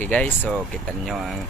Okay guys, so kita nyo ang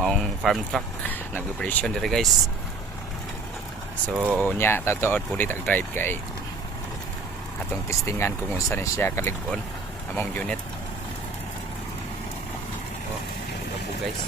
maong farm truck nag-operation dito guys. So nya tawod pulit ang drive kay atong testingan kung unsa ni siya kalig-on among unit. Oh, gabo guys.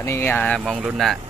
Kani maong luna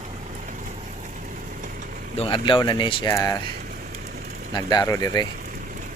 dong adlaw na ni siya nagdaro dire.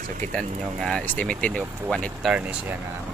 So kita nyo nga estimated ni 1 hectare ni siya nga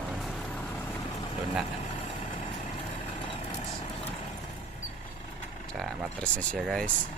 luna. Sa matras na siya guys.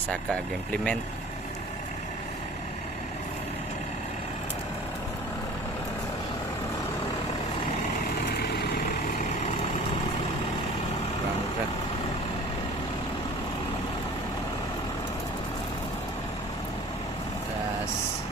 Saka ag-implement. Bangka. Tas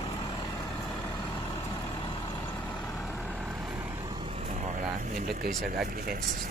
wala, nindot kayo sa gagi guys.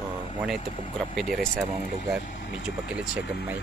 So, muna ito pag-grape dire sa mga lugar. Medyo pakilit siya gamay.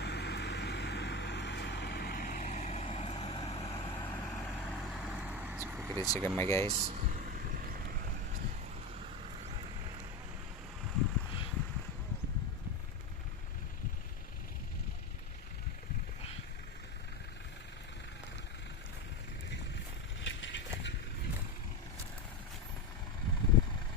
So, pakilit siya gamay guys.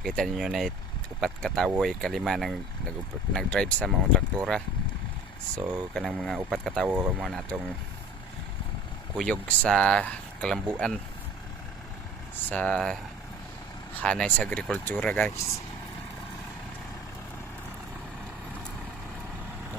Kita niyo na upat katawo ikalima nag-drive sa mga traktora. So kanang mga upat katawo mo natong kuyog sa kalambuan sa hanay sa agrikultura guys.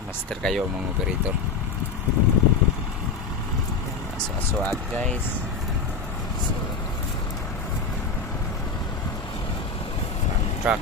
Master kayo mga operator. Aswag guys. So truck.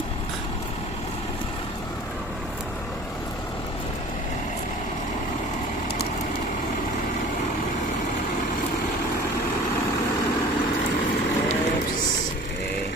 Oops. Okay.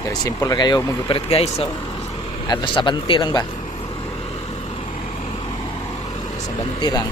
Very simple na kayo mag-operate guys. So, atlas sa banti lang ba? Banti lang.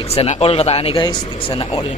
Tigsa na all rataan ni guys, tigsa na all.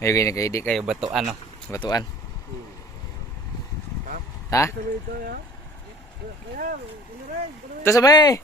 May ginagaidi kayo batuan no? Batuan. Ha? Ito sa may.